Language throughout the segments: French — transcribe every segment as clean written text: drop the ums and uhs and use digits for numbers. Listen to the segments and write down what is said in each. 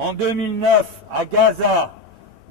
En 2009, à Gaza,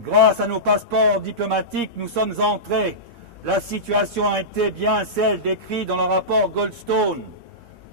grâce à nos passeports diplomatiques, nous sommes entrés. La situation a été bien celle décrite dans le rapport Goldstone.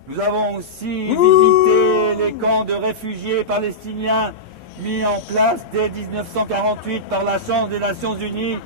Nous avons aussi visité les camps de réfugiés palestiniens mis en place dès 1948 par la Chambre des Nations Unies,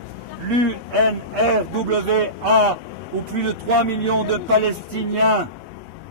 l'UNRWA, où plus de 3 millions de Palestiniens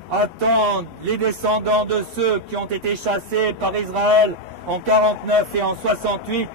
attendent, les descendants de ceux qui ont été chassés par Israël en 49 et en 68,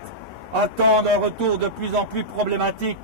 attendent un retour de plus en plus problématique.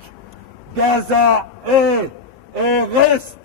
Gaza est et reste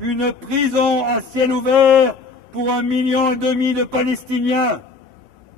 une prison à ciel ouvert pour 1,5 million de Palestiniens.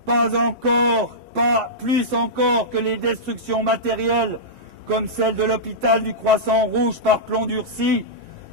Pas plus encore que les destructions matérielles comme celle de l'hôpital du Croissant Rouge par plomb durci.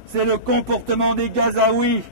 C'est le comportement des Gazaouis,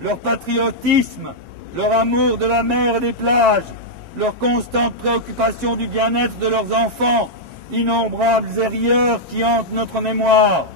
leur patriotisme, leur amour de la mer et des plages, leur constante préoccupation du bien-être de leurs enfants, innombrables erreurs qui hantent notre mémoire.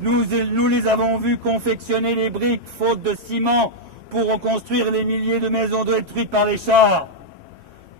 Nous les avons vus confectionner les briques faute de ciment pour reconstruire les milliers de maisons détruites par les chars.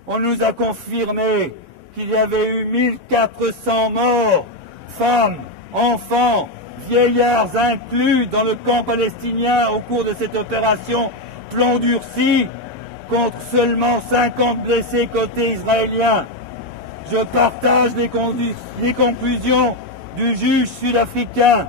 On nous a confirmé qu'il y avait eu 1400 morts, femmes, enfants, vieillards inclus dans le camp palestinien au cours de cette opération plomb durci, contre seulement 50 blessés côté israélien. Je partage les conclusions du juge sud-africain.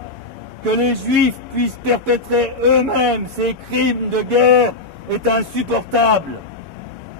Que les Juifs puissent perpétrer eux-mêmes ces crimes de guerre est insupportable.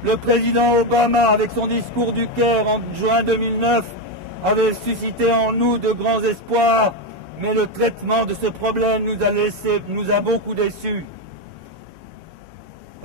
Le président Obama, avec son discours du Caire en juin 2009, avait suscité en nous de grands espoirs, mais le traitement de ce problème nous a beaucoup déçus.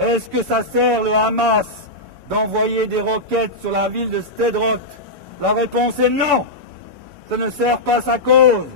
Est-ce que ça sert le Hamas d'envoyer des roquettes sur la ville de Sderot? La réponse est non. Ça ne sert pas sa cause.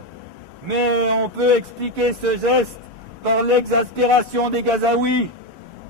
Mais on peut expliquer ce geste par l'exaspération des Gazaouis.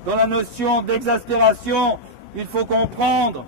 Dans la notion d'exaspération, il faut comprendre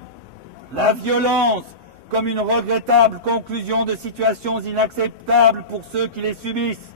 la violence comme une regrettable conclusion de situations inacceptables pour ceux qui les subissent.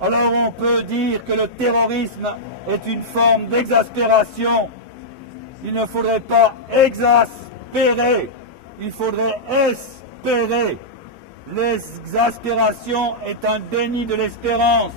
Alors on peut dire que le terrorisme est une forme d'exaspération. Il ne faudrait pas exaspérer, il faudrait espérer. L'exaspération est un déni de l'espérance.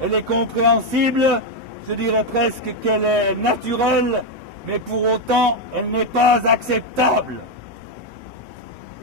Elle est compréhensible, je dirais presque qu'elle est naturelle, mais pour autant, elle n'est pas acceptable.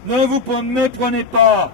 Ne vous méprenez pas.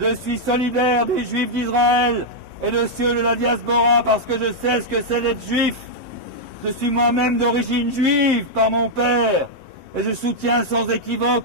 Je suis solidaire des Juifs d'Israël et de ceux de la diaspora parce que je sais ce que c'est d'être juif. Je suis moi-même d'origine juive par mon père et je soutiens sans équivoque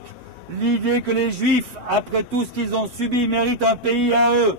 l'idée que les Juifs, après tout ce qu'ils ont subi, méritent un pays à eux.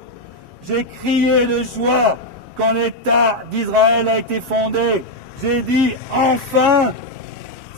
J'ai crié de joie quand l'État d'Israël a été fondé. J'ai dit « enfin ».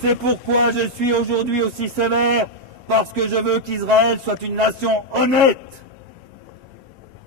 C'est pourquoi je suis aujourd'hui aussi sévère, parce que je veux qu'Israël soit une nation honnête.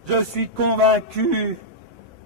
Je suis convaincu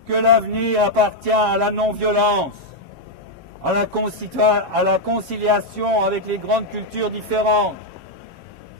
que l'avenir appartient à la non-violence, à la conciliation avec les grandes cultures différentes.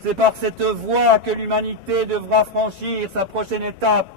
C'est par cette voie que l'humanité devra franchir sa prochaine étape.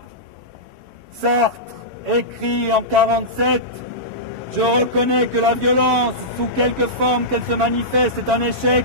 Sartre écrit en 1947 « Je reconnais que la violence, sous quelque forme qu'elle se manifeste, est un échec,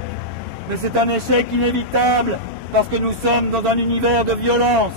mais c'est un échec inévitable parce que nous sommes dans un univers de violence.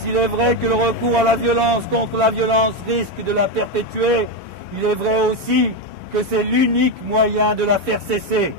S'il est vrai que le recours à la violence contre la violence risque de la perpétuer, il est vrai aussi que c'est l'unique moyen de la faire cesser.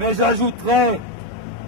Mais j'ajouterai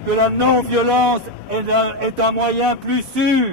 que la non-violence est un moyen plus sûr.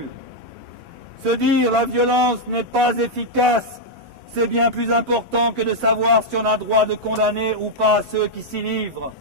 Se dire la violence n'est pas efficace, c'est bien plus important que de savoir si on a droit de condamner ou pas ceux qui s'y livrent.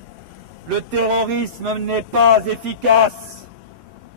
Le terrorisme n'est pas efficace.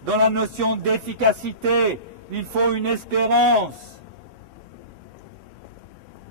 Dans la notion d'efficacité, il faut une espérance.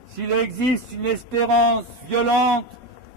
S'il existe une espérance violente,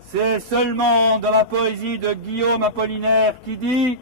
c'est seulement dans la poésie de Guillaume Apollinaire qui dit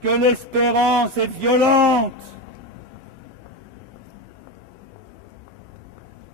que l'espérance est violente.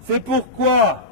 C'est pourquoi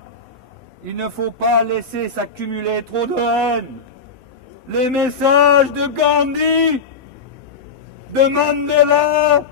il ne faut pas laisser s'accumuler trop de haine. Les messages de Gandhi, de Mandela,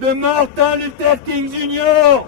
de Martin Luther King Jr.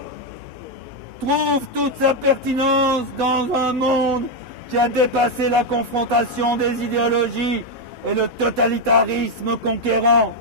trouvent toute sa pertinence dans un monde qui a dépassé la confrontation des idéologies et le totalitarisme conquérant.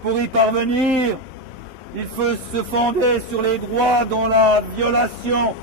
Pour y parvenir, il faut se fonder sur les droits dont la violation,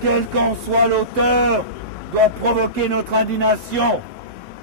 quel qu'en soit l'auteur, doit provoquer notre indignation.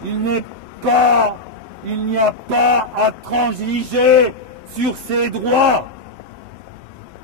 Il n'y a pas à transiger sur ces droits.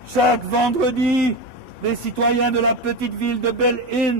Chaque vendredi, les citoyens de la petite ville de Bel-In,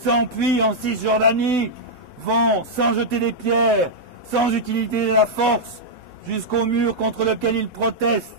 sans puits en Cisjordanie, vont, sans jeter des pierres, sans utiliser la force, jusqu'au mur contre lequel ils protestent.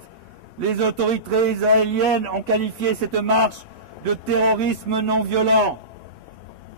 Les autorités israéliennes ont qualifié cette marche de terrorisme non violent.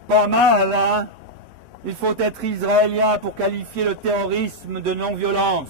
Pas mal, hein? Il faut être israélien pour qualifier le terrorisme de non-violence.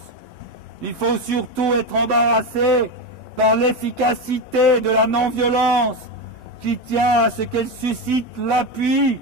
Il faut surtout être embarrassé par l'efficacité de la non-violence qui tient à ce qu'elle suscite l'appui,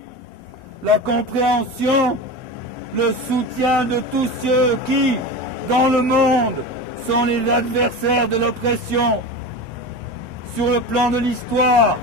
la compréhension, le soutien de tous ceux qui, dans le monde, sont les adversaires de l'oppression. Sur le plan de l'histoire,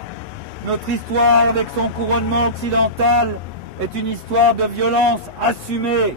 notre histoire avec son couronnement occidental est une histoire de violence assumée.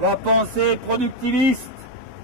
La pensée productiviste,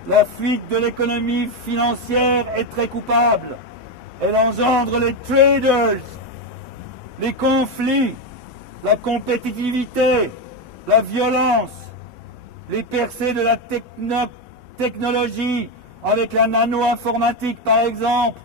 la fuite de l'économie financière est très coupable. Elle engendre les traders, les conflits, la compétitivité, la violence, les percées de la technologie avec la nano-informatique par exemple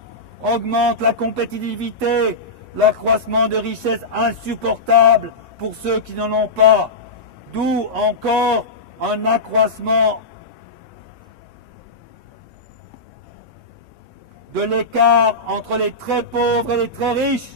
augmentent la compétitivité, l'accroissement de richesses insupportables pour ceux qui n'en ont pas, d'où encore un accroissement de l'écart entre les très pauvres et les très riches.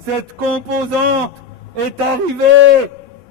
Cette composante est arrivée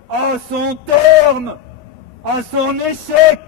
à son terme, à son échec.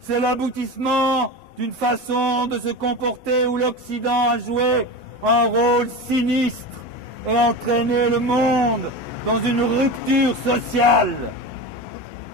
C'est l'aboutissement d'une façon de se comporter où l'Occident a joué un rôle sinistre et entraîné le monde dans une rupture sociale.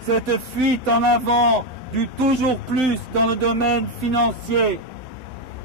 Cette fuite en avant du toujours plus dans le domaine financier.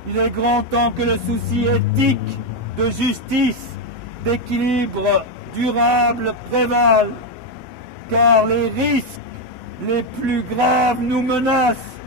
Il est grand temps que le souci éthique, de justice, d'équilibre durable prévale, car les risques les plus graves nous menacent.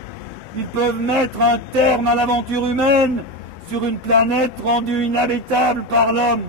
Ils peuvent mettre un terme à l'aventure humaine sur une planète rendue inhabitable par l'homme.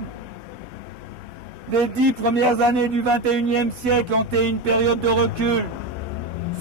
Les 10 premières années du XXIe siècle ont été une période de recul.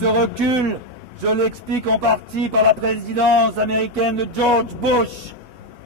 Ce recul, je l'explique en partie par la présidence américaine de George Bush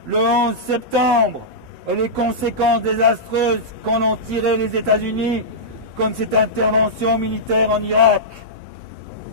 le 11 septembre et les conséquences désastreuses qu'en ont tirées les États-Unis comme cette intervention militaire en Irak.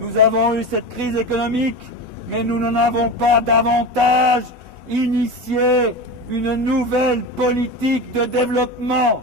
Nous avons eu cette crise économique, mais nous n'en avons pas davantage initié une nouvelle politique de développement.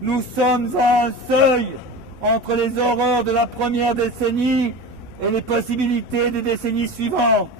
Nous sommes à un seuil entre les horreurs de la première décennie et les possibilités des décennies suivantes.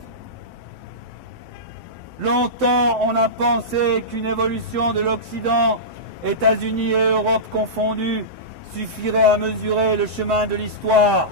Longtemps, on a pensé qu'une évolution de l'Occident, États-Unis et Europe confondus, suffirait à mesurer le chemin de l'histoire.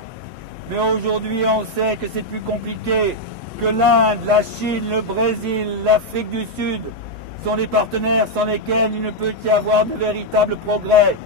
Mais aujourd'hui, on sait que c'est plus compliqué, que l'Inde, la Chine, le Brésil, l'Afrique du Sud sont des partenaires sans lesquels il ne peut y avoir de véritable progrès.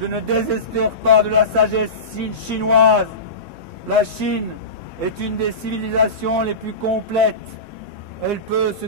Je ne désespère pas de la sagesse chinoise. La Chine est une des civilisations les plus complètes. Elle peut se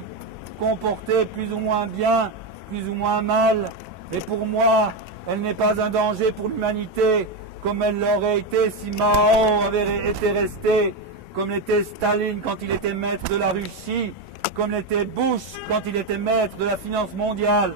comporter plus ou moins bien, plus ou moins mal, et pour moi, elle n'est pas un danger pour l'humanité, comme elle l'aurait été si Mao avait été resté, comme l'était Staline quand il était maître de la Russie, comme l'était Bush quand il était maître de la finance mondiale.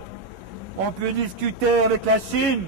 On peut discuter avec la Chine,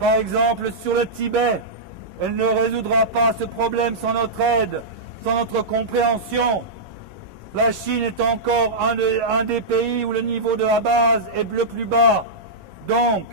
par exemple sur le Tibet. Elle ne résoudra pas ce problème sans notre aide, sans notre compréhension. La Chine est encore un des pays où le niveau de la base est le plus bas. Donc,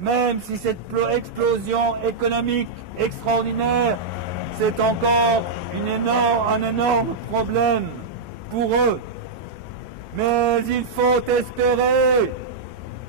même si cette explosion économique extraordinaire, c'est encore un énorme problème pour eux. Mais il faut espérer,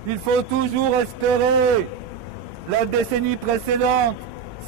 il faut toujours espérer. La décennie précédente,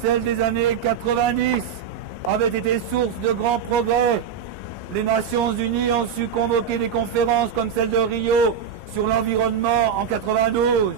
celle des années 90, avait été source de grands progrès. Les Nations Unies ont su convoquer des conférences comme celle de Rio sur l'environnement en 92.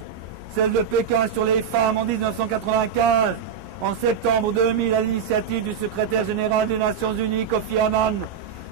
celle de Pékin sur les femmes en 1995, en septembre 2000, à l'initiative du secrétaire général des Nations Unies, Kofi Annan,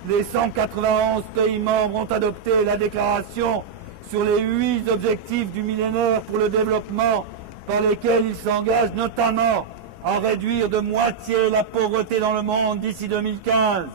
les 191 pays membres ont adopté la déclaration sur les 8 objectifs du millénaire pour le développement, par lesquels ils s'engagent notamment à réduire de moitié la pauvreté dans le monde d'ici 2015.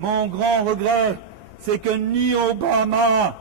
Mon grand regret, c'est que ni Obama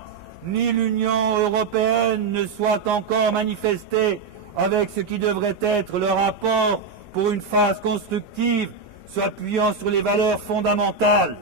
ni l'Union européenne ne soient encore manifestés avec ce qui devrait être leur apport pour une phase constructive s'appuyant sur les valeurs fondamentales.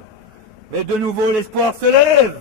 Mais de nouveau, l'espoir se lève.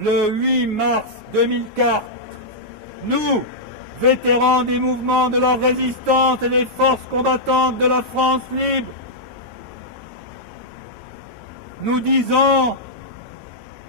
Le 8 mars 2004, nous, vétérans des mouvements de la résistance et des forces combattantes de la France libre, nous disons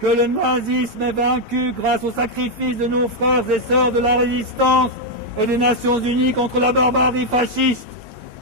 que le nazisme est vaincu grâce au sacrifice de nos frères et sœurs de la résistance et des Nations Unies contre la barbarie fasciste.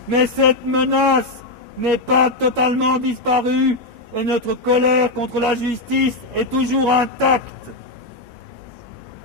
Mais cette menace n'est pas totalement disparue et notre colère contre la justice est toujours intacte.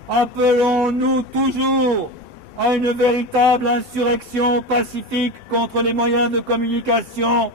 Appelons-nous toujours à une véritable insurrection pacifique contre les moyens de communication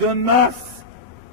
de masse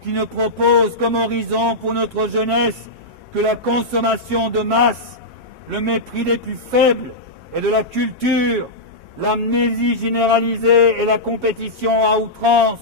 qui ne proposent comme horizon pour notre jeunesse que la consommation de masse, le mépris des plus faibles et de la culture, l'amnésie généralisée et la compétition à outrance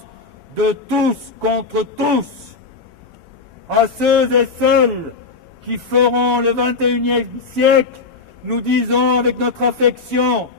de tous contre tous. À ceux et celles qui feront le 21e siècle, nous disons avec notre affection,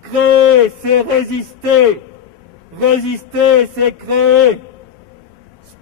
créer c'est résister, résister c'est créer.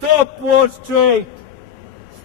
Stop Wall Street,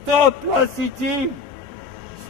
stop la City,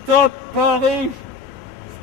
stop Paris,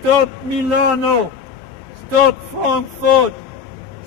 stop Milano, stop Frankfurt,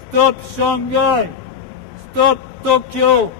stop Shanghai, stop Tokyo,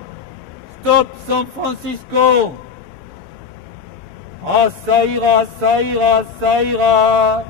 stop San Francisco. Ah, ça ira, ça ira, ça ira.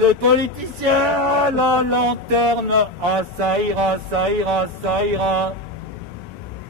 Les politiciens à la lanterne, ah, ça ira, ça ira, ça ira.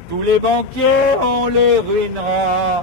Tous les banquiers, on les ruinera.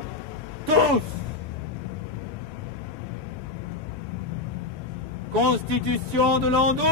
Tous. Constitution de l'an 12.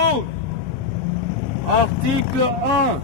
Article 1.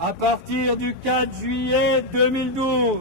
À partir du 4 juillet 2012,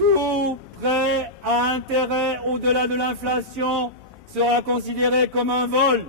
tout prêt à intérêt au-delà de l'inflation sera considéré comme un vol.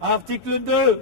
Article 2.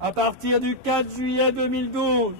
À partir du 4 juillet 2012,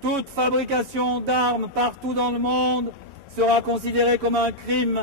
toute fabrication d'armes partout dans le monde sera considérée comme un crime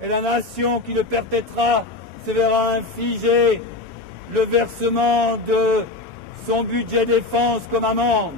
et la nation qui le perpétrera se verra infliger le versement de son budget défense comme amende.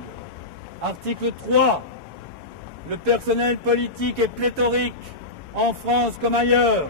Article 3. Le personnel politique est pléthorique en France comme ailleurs.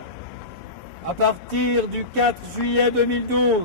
À partir du 4 juillet 2012,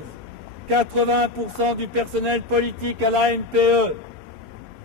80% du personnel politique à l'ANPE,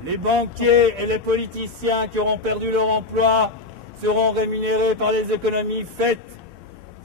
les banquiers et les politiciens qui auront perdu leur emploi seront rémunérés par les économies faites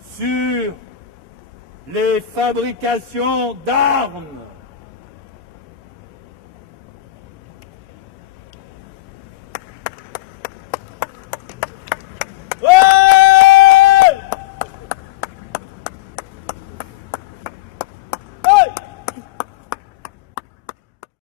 sur les fabrications d'armes.